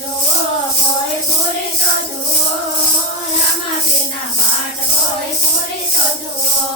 જુઓ, કોઈ પૂરી તો જુઓ, રામાપીરના પાઠ કોઈ પૂરી તો જુઓ.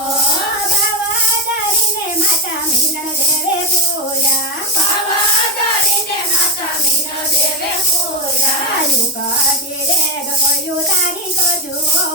બાવા ધરીને માતા મિલન દેવે પૂજા, બાવા ધરીને માતા મીરા દેવે પૂજા. યુગતી રે ગગયું તારી તો જુઓ,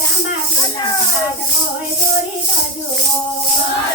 રામાપીરના પાઠ કોઈ પૂરી તો જુઓ.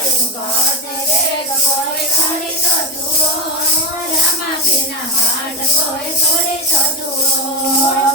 યુગતે રેગ કોઈ તારી તો જુઓ, રામાપીરના પાઠ કોઈ પૂરી તો જુઓ.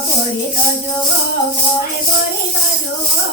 પૂરી તો જુઓ, કોઈ પૂરી તો જુઓ,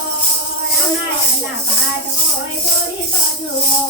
રામાયણના પાઠ કોઈ પૂરી તો જુઓ.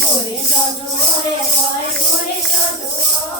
પૂરી તો જુઓ, કોઈ પૂરી તો જુઓ,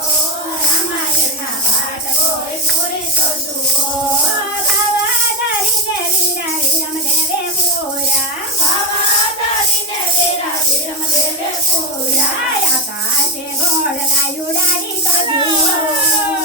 રામાપીરના પાઠ કોઈ પૂરી તો જુઓ. બાવા ધરીને વીરા વિરમ દેવે પૂજા, બાવા ધરીને વીરા વિરમ દેવે પૂજા. આકાશે ઘોડ ગાયું ડાળી તો જુઓ,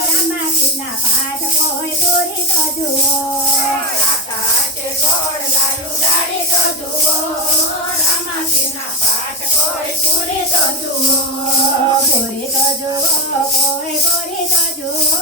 રામાપીરના પાઠ કોઈ પૂરી તો જુઓ. આકાશે ઘોડ ગાયું ગાડી તો જુઓ, રામાપીરના પાઠ કોઈ પૂરી તો જુઓ. પૂરી તો જુઓ, કોઈ પૂરી તો જુઓ,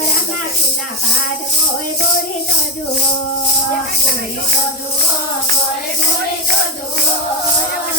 રામાપીરના પાઠ કોઈ પૂરી તો જુઓ. પૂરી તો જુઓ, કોઈ પૂરી તો જુઓ,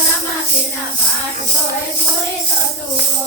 રામાપીરના પાઠ કોઈ પૂરી તો જુઓ.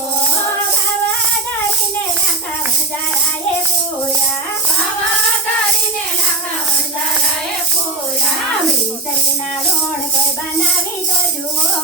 બાવા ધરીને નાખા વંજારાએ પૂજા, બાવા ધરીને નાખા બંધારાએ પૂજા. મિસરીના રોણ કોઈ બનાવી તો જુઓ,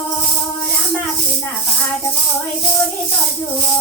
રામાપીરના પાઠ કોઈ પૂરી તો જુઓ.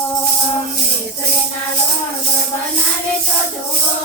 મિસરીના લોણ પર બનાવે તો જુઓ,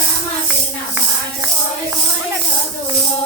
રામાપીરના પાઠ કોઈ પૂરી તો જુઓ.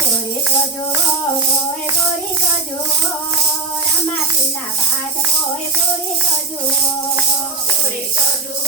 પૂરી તો જુઓ, કોઈ પૂરી તો જુઓ, રામાપીરના પાઠ કોઈ પૂરી તો જુઓ. પૂરી તો જુઓ,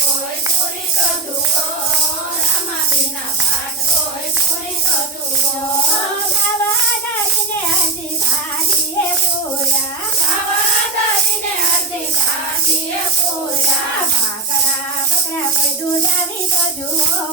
કોઈ પૂરી તો જુઓ, રામાપીરના પાઠ કોઈ પૂરી તો જુઓ. બાવા ધરીને હજી ભાટીએ પૂજા, બાવા ધરીને અડધી ભાટીએ પૂજા. ભાકરા બકરા કોઈ દૂધ આવી તો જુઓ,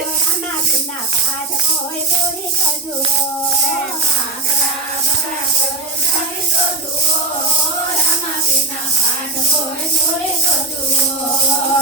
રામાપીરના પાઠ કોઈ પૂરી તો જુઓ. કાકડા બકરા કોઈ જાવી તો જુઓ, રામાપીરના પાઠ કોઈ પૂરી તો જુઓ.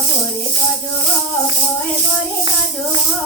પૂરી તો જુઓ, કોઈ પૂરી તો જુઓ,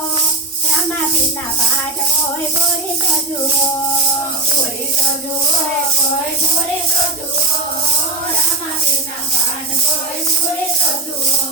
રામાપીરના પાઠ કોઈ પૂરી તો જુઓ. પૂરી તો જુઓ, કોઈ પૂરી તો જુઓ, રામાપીરના પાઠ કોઈ પૂરી તો જુઓ.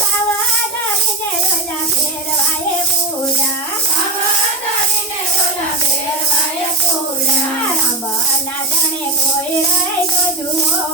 બાવા ધરીને લોલા ફેરવાએ પૂજા, બાવા ધરીને લોલા ફેરવાય પૂજા. રામના ધણે કોઈ રહે તો જુઓ,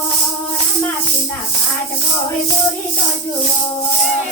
રામાપીરના પાઠ કોઈ પૂરી તો જુઓ.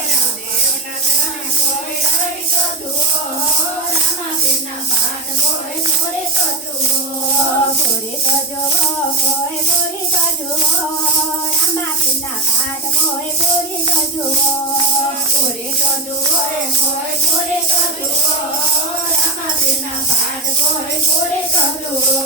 રામદેવના ધણે કોઈ રહી તો જુઓ, રામાપીરના પાઠ કોઈ પૂરી તો જુઓ. પૂરી તો જુઓ, કોઈ પૂરી તો જુઓ, રામાપીરના પાઠ કોઈ પૂરી તો જુઓ. પૂરી તો જુઓ, કોઈ પૂરી તો જુઓ, રામાપીરના પાઠ કોઈ પૂરી તો જુઓ.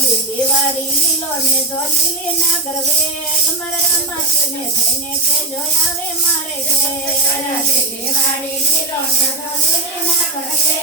લીલી વાળી લીલો ને જો લીલી નાગર વેલ, મારા રામાપીરને થઈને કે જોયાવે મારે ઘેર. લીલી વાળી લીલો ને ધોલી ના કરવે,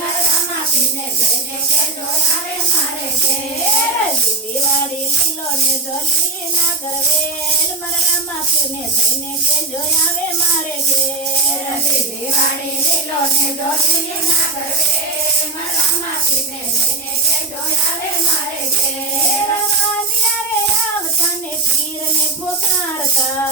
મારા રામાપીરને જોઈને કે જોયારે મારે ઘેર. લીલી વાળી લીલો ને જો લીલી નાગર વેલ, મારા રામાપીરને થઈને કે જોયાવે મારે ઘેર. લીલી વાળી લીલો ને ધોલી ના કરવે, મારા રામાપીરને જોઈને કે જોયારે મારે ઘેર. વાંધિયારે આવતા ને પીરને પુકારતા,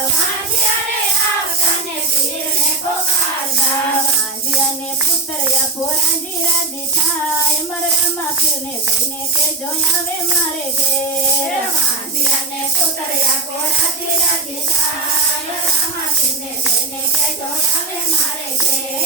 વાંધિયારે આવતા ને પીરને પોકારતા. વાંધિયાને પુતળિયા પોરાજી રાજી થાય, મારા રામાપીરને થઈને કે જોયાવે મારે ઘેર. વાંધિયાને પુતળિયા પોરાથી રાજી થાય, રામાપીરને જોઈને કે જોયારે મારે ઘેર.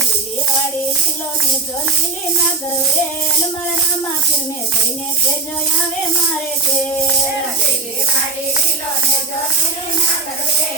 લીલી વાળી લીલો ને જો લીલી નાગર વેલ, મારા રામાપીરને થઈને કે જોયાવે મારે ઘેર. લીલી વાળી લીલો ને ધોલી ના કરવે,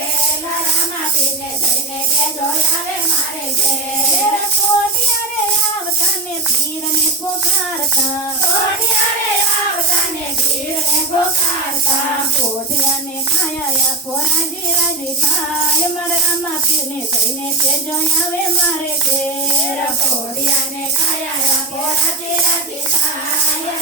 મારા રામાપીરને જોઈને કે જોયારે મારે ઘેર. કોટિયારે આવતા ને પીરને પુકારતા, કોઠિયારે આવતા ને પીરને પોકારતા. કોટિયાને ખાયા પોરાજી રાજી થાય, મારા રામાપીરને થઈને કે જોયાવે મારે ઘેર. કોડિયાને ખાયા પોરાથી રાજી થાય,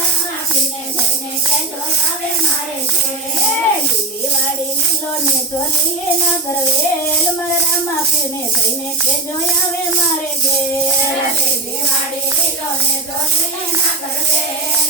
રામાપીરને જોઈને કે જોયારે મારે ઘેર. લીલી વાળી લીલો ને જો લીલી નગર વેલ મારા રામા પીરને થઈને કેજો આવે મારે ઘેર લીલી વાડી લીલો ને જોડી ના કરવે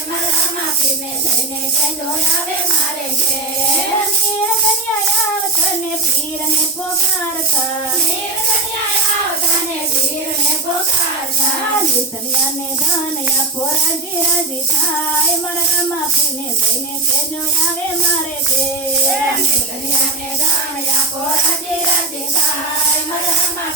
મારા રામા પીરને થઈને કેજો આવે મારે ઘેર નીર કન્યા આવતા ને પીરને પોકારતા નીર કન્યા આવતા ને પીરને પોકારતા નીરકન્યાને ધાનયા પોરાજી રાજી થાય મારા રામા પીરને થઈને કેજો આવે મારે ઘેર કન્યાને દાણ્યા પોરાજી રાજી થાય મારા રામા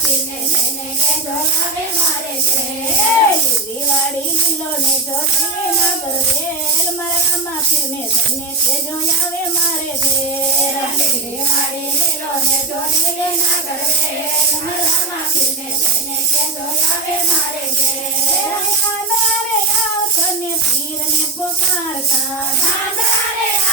પીરને થઈને કેજો આવે મારે ઘેર લીલી વાડી લીલો ને જોડી ના કરવેલ મારા રામા પીરને થઈને કેજો આવે મારે ઘેર લીલી વાડી લીલો ને જોડી ના કરવે મારા રામા પીરને થઈને કેજો આવે મારે ઘેર આંધળાને આવતા ને પીરને પોકારતા આંધળાને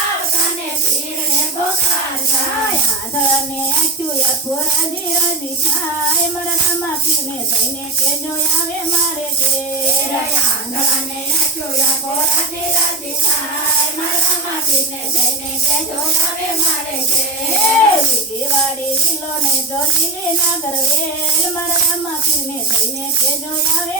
આવતા ને પીરને પોકારતા આંધળાને આંચુયા પોરાજી રાજી થાય મારા રામા પીરને થઈને કેજો આવે મારે ઘેર આંધળાને આંચુયા પોરાજી રાજી થાય મારા રામા પીરને થઈને કેજો આવે મારે ઘેર લીલી વાડી લીલો ને જોડી ના કરવેલ મારા રામા પીરને થઈને કેજો આવે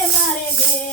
મારે ઘેર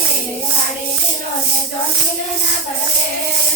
લીલી વાડી લીલો ને જોડી ના કરવે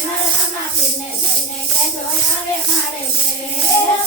મારા રામા પીરને થઈને કેજો આવે મારે ઘેર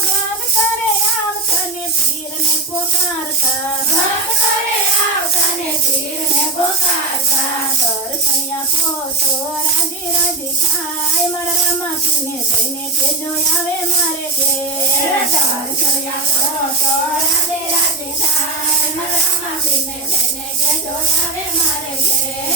ભાગ કરે આવતા ને પીરને પોકારતા ભક્ત કરે આવતા ને પીરને પોકારતા દર્શનિયા પોતો રાજી રાજી થાય મારા રામા પીરને થઈને કેજો આવે મારે ઘેર દર્શનિયા પોતો રાધે રાધે થાય મારા રામા પીરને થઈને કેજો આવે મારે ઘેર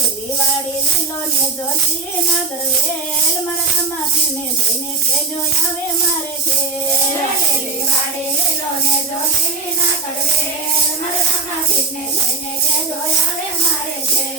લીલી વાડી લીલો ને જોડી ના કરવેલ મારા રામા પીરને થઈને કેજો આવે મારે ઘેર લીલી વાડી લીલો ને જોડી ના કરવે મારા રામા પીરને થઈને કેજો આવે મારે ઘેર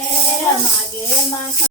માગે માં